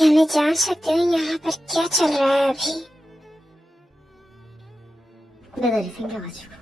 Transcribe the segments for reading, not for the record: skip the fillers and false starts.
क्या मैं जान सकती हूँ यहाँ पर क्या चल रहा है अभी? बेब्रीथिंग आवाज को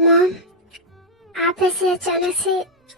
मॉम, आप ऐसे अचानक से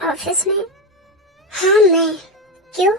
ऑफिस में? हाँ मैं। क्यों?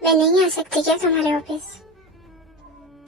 मैं नहीं आ सकती क्या तुम्हारे ऑफिस?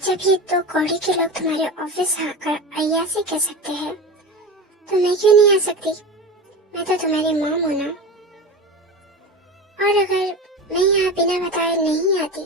जब ये दो कौड़ी के लोग तुम्हारे ऑफिस आकर अय्यासी कर सकते हैं तो मैं क्यों नहीं आ सकती? मैं तो तुम्हारी मॉम हूँ ना। और अगर मैं यहाँ बिना बताए नहीं आती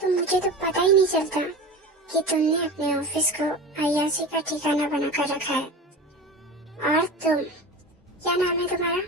तो मुझे तो पता ही नहीं चलता कि तुमने अपने ऑफिस को अय्यासी का ठिकाना बनाकर रखा है। और तुम, क्या नाम है तुम्हारा?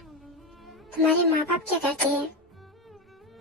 तुम्हारे माँ बाप क्या करते हैं?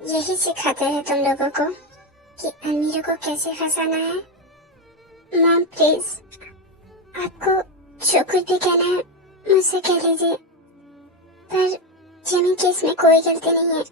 यही सिखाते हैं तुम लोगों को कि अमीरों को कैसे फंसाना है? मॉम प्लीज, आपको जो कुछ भी कहना है मुझसे कह लीजिए, पर जिमी की इसमें कोई गलती नहीं है।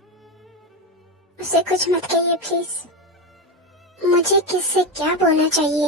उसे कुछ मत कहिए प्लीज। मुझे किससे क्या बोलना चाहिए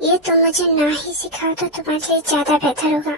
ये तुम मुझे ना ही सिखाओ तो तुम्हारे लिए ज्यादा बेहतर होगा।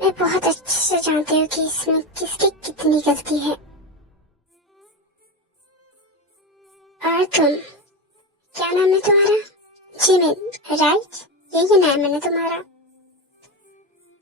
मैं बहुत अच्छे से जानती हूँ कि इसमें किसकी कितनी गलती है। और तुम, क्या नाम है तुम्हारा? Jimin, right? यही नाम है ना तुम्हारा?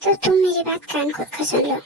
तो तुम मेरी बात कान खोल कर सुन लो।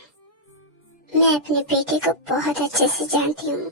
मैं अपने बेटे को बहुत अच्छे से जानती हूँ।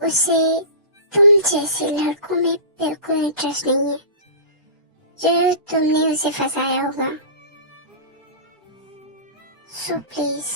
उसे तुम जैसे लड़कों में बिल्कुल इंटरेस्ट नहीं है। जरूर तुमने उसे फंसाया होगा। सो प्लीज,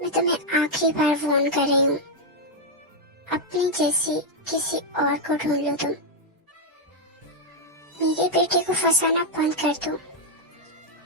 मैं तुम्हें आखिरी बार वार्न कर रही हूँ, अपनी जैसी किसी और को ढूंढ लो तुम। मेरे बेटे को फंसाना बंद कर दो,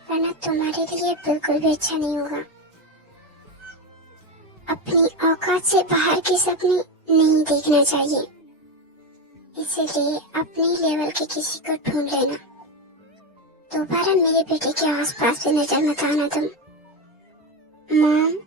वरना तुम्हारे लिए बिल्कुल भी अच्छा नहीं होगा। अपनी औकात से बाहर के सपने नहीं देखना चाहिए, इसीलिए अपने लेवल के किसी को ढूंढ लेना। दोबारा मेरे बेटे के आसपास भी नजर मत आना तुम। मॉम,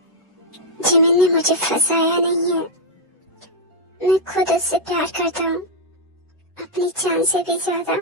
जिमिन ने मुझे फंसाया नहीं है। मैं खुद उससे प्यार करता हूँ, अपनी जान से भी ज्यादा।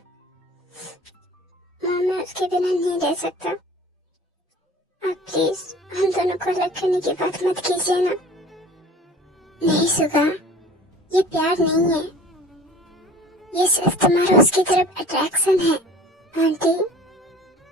मॉम, मैं उसके बिना नहीं रह सकता। आप प्लीज हम दोनों को अलग करने की बात मत कीजिए ना। नहीं सुगा, ये प्यार नहीं है, ये सिर्फ तुम्हारा उसकी तरफ अट्रैक्शन है। आंटी,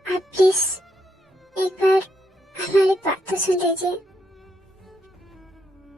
आप प्लीज एक बार हमारी बात तो सुन लीजिए।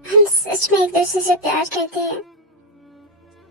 हम सच में एक दूसरे से प्यार करते हैं।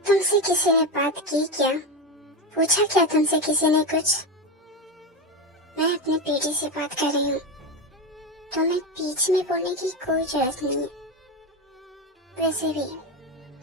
तुमसे किसी ने बात की क्या? पूछा क्या तुमसे किसी ने कुछ? मैं अपने बेटे से बात कर रही हूँ, तुम्हें बीच में बोलने की कोई जरूरत नहीं है। वैसे भी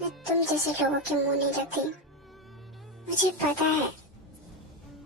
मैं तुम जैसे लोगों के मुंह नहीं लगती। मुझे पता है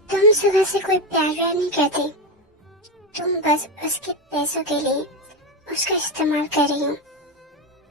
तुम सुबह से कोई प्यार व्यार नहीं करते। तुम बस उसके पैसों के लिए उसका इस्तेमाल कर रही हो।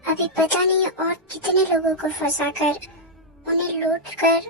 अभी पता नहीं और कितने लोगों को फंसाकर उन्हें लूट कर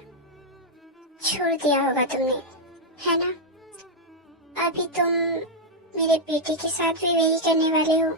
छोड़ दिया होगा तुमने, है ना? अभी तुम मेरे बेटे के साथ भी वही करने वाले हो,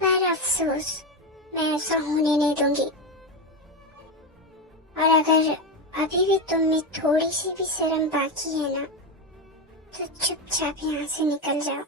पर अफसोस मैं ऐसा होने नहीं दूंगी। और अगर अभी भी तुम में थोड़ी सी भी शर्म बाकी है ना, तो चुपचाप यहाँ से निकल जाओ,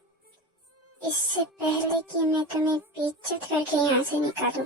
इससे पहले कि मैं तुम्हें बेइज्जत करके यहाँ से निकालूं।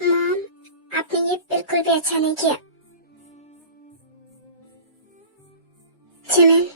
मॉम, आपने ये बिल्कुल भी अच्छा नहीं किया। जिमिन,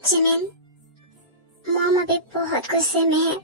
जिमिन, मॉम अभी बहुत गुस्से में है,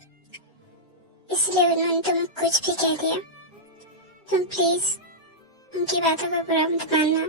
इसलिए उन्होंने तुम्हें कुछ भी कह दिया। तुम प्लीज उनकी बातों का बुरा मत मानना।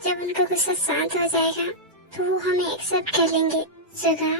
जब उनका गुस्सा शांत हो जाएगा तो वो हमें एक्सेप्ट कर लेंगे। सुगा,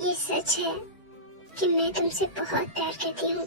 ये सच है कि मैं तुमसे बहुत प्यार करती हूँ,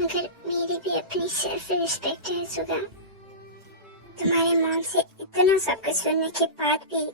मगर मेरी भी अपनी सेल्फ रिस्पेक्ट है। सुगा, तुम्हारे मॉम से इतना सब कुछ सुनने के बाद भी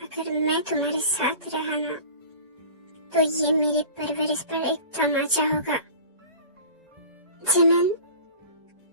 अगर मैं तुम्हारे साथ रहा ना, तो ये मेरी परवरिश पर एक तमाचा होगा। जिमिन,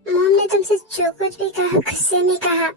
मॉम ने तुमसे जो कुछ भी कहा गुस्से में कहा,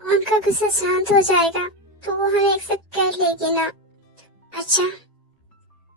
उनका गुस्सा शांत हो जाएगा तो वो हमें एक्सेप्ट कर लेगी ना। अच्छा,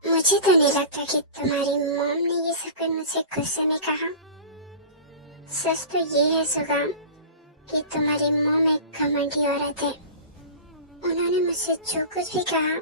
मुझे तो नहीं लगता कि तुम्हारी मॉम ने ये सब कुछ मुझसे गुस्से में कहा। सच तो ये है सुगा कि तुम्हारी मॉम एक घमंडी औरत है। उन्होंने मुझसे जो कुछ भी कहा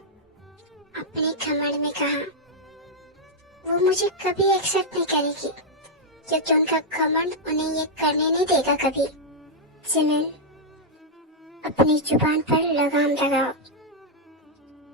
अपने घमंड में कहा, वो मुझे कभी एक्सेप्ट नहीं करेगी क्योंकि उनका घमंड उन्हें ये करने नहीं देगा कभी। जिमिन, अपनी जुबान पर लगाम लगाओ।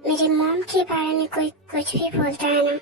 मेरी मॉम के बारे में कोई कुछ भी बोलता है ना,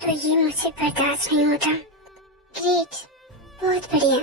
तो ये मुझसे बर्दाश्त नहीं होता। ग्रेट, बहुत बढ़िया।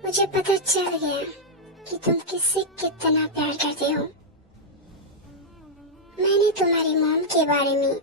मुझे पता चल गया कि तुम किससे कितना प्यार करते हो। मैंने तुम्हारी मॉम के बारे में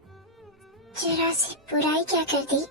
जरा सी बुराई क्या कर दी?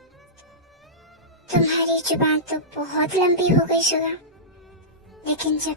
तुम्हारी जुबान तो बहुत लंबी हो गई शुगा, लेकिन जब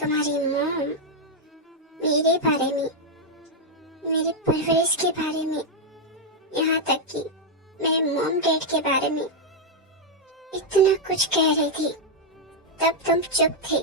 तुम्हारी मॉम मेरे बारे में, मेरी परवरिश के बारे में, यहाँ तक कि मेरे मॉम डैड के बारे में इतना कुछ कह रही थी, तब तुम चुप थे।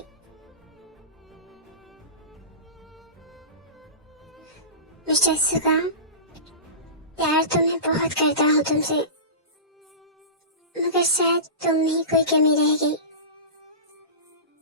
मिस्टर सुगा, प्यार तो मैं बहुत करता हूँ तुमसे, मगर शायद तुम में ही कोई कमी रह गई।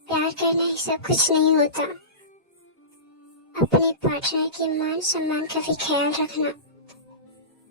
प्यार करना ही सब कुछ नहीं होता। अपने पार्टनर के मान सम्मान का भी ख्याल रखना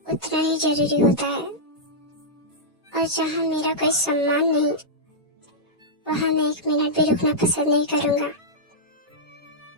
उतना ही जरूरी होता है। और जहाँ मेरा कोई सम्मान नहीं, वहाँ मैं 1 मिनट भी रुकना पसंद नहीं करूँगा।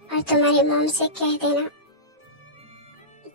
और तुम्हारी मॉम से कह देना,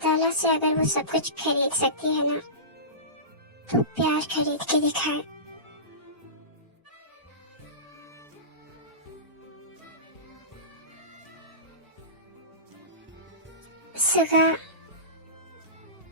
दौलत से अगर वो सब कुछ खरीद सकती है ना, तो प्यार खरीद के दिखाए। सुगा,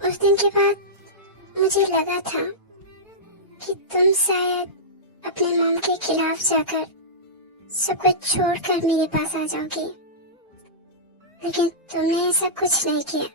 उस दिन के बाद मुझे लगा था कि तुम शायद अपने मॉम के खिलाफ जाकर सब कुछ छोड़कर मेरे पास आ जाओगी, लेकिन तुमने ऐसा कुछ नहीं किया।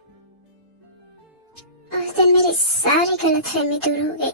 उस दिन मेरी सारी गलतफहमी दूर हो गई।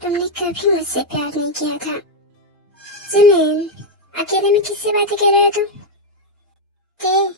तुमने कभी मुझसे प्यार नहीं किया था। जिमिन, अकेले में किससे बातें कर रहे हो तुम?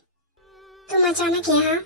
तुम अचानक यहाँ?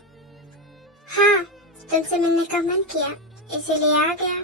हाँ, तुमसे मिलने का मन किया, इसीलिए आ गया।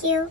क्यों,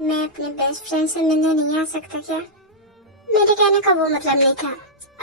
मैं अपने बेस्ट फ्रेंड से मिलने नहीं आ सकता क्या? मेरे कहने का वो मतलब नहीं था।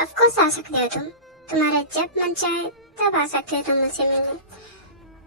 ऑफ कोर्स आ सकते हो तुम, तुम्हारा जब मन चाहे तब आ सकते हो तुम मुझसे मिलने।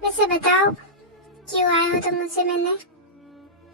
वैसे बताओ, क्यों आए हो तुम मुझसे मिलने?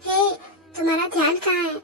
हे, तुम्हारा ध्यान कहाँ है?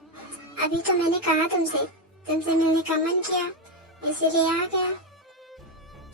अभी तो मैंने कहा तुमसे मिलने का मन किया, इसीलिए आ गया।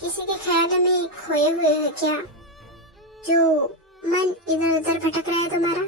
किसी के ख्याल में खोए हुए हो क्या, जो मन इधर उधर भटक रहा है तुम्हारा?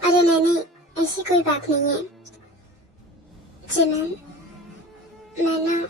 अरे नहीं, ऐसी कोई बात नहीं है। जिमिन, मैं ना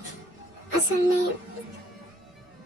असल में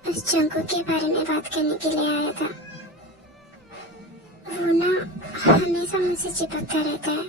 उस जंगू के बारे में बात करने के लिए आया था। वो ना हमेशा मुझसे चिपकता रहता है,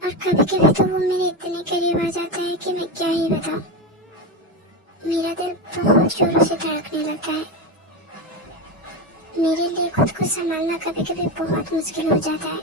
और कभी कभी तो वो मेरे इतने करीब आ जाता है कि मैं क्या ही बताऊं। मेरा दिल बहुत जोरों से धड़कने लगता है। मेरे लिए खुद को संभालना कभी कभी बहुत मुश्किल हो जाता है।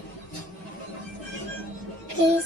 प्लीज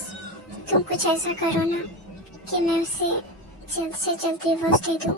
तुम कुछ ऐसा करो ना कि मैं उसे जल्द से जल्द डिवोर्स दे दूं।